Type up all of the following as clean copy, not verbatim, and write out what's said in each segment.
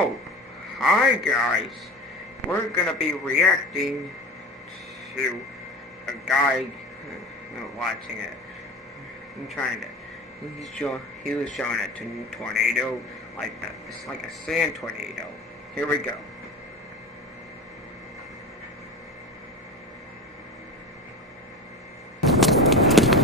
Oh, hi guys. We're gonna be reacting to a guy watching it. He was showing a tornado, it's like a sand tornado. Here we go.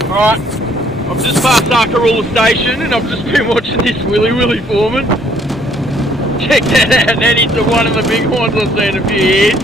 Alright, I've just passed Arkaroola Station and I've just been watching this Willy Foreman. Check that out, that is one of the big horns I've seen in a few years.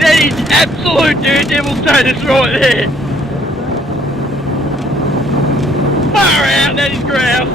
That is absolute daredevil status right there. Far out, that is grouse.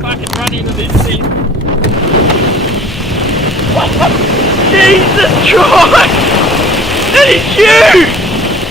Fucking run into this thing. Jesus Christ! That is huge!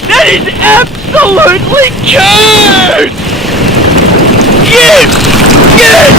That is absolutely huge! Yes! Yes!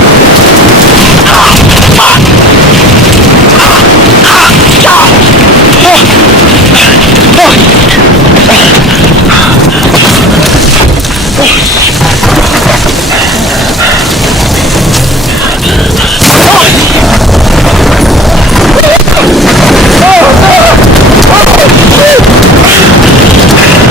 Ah!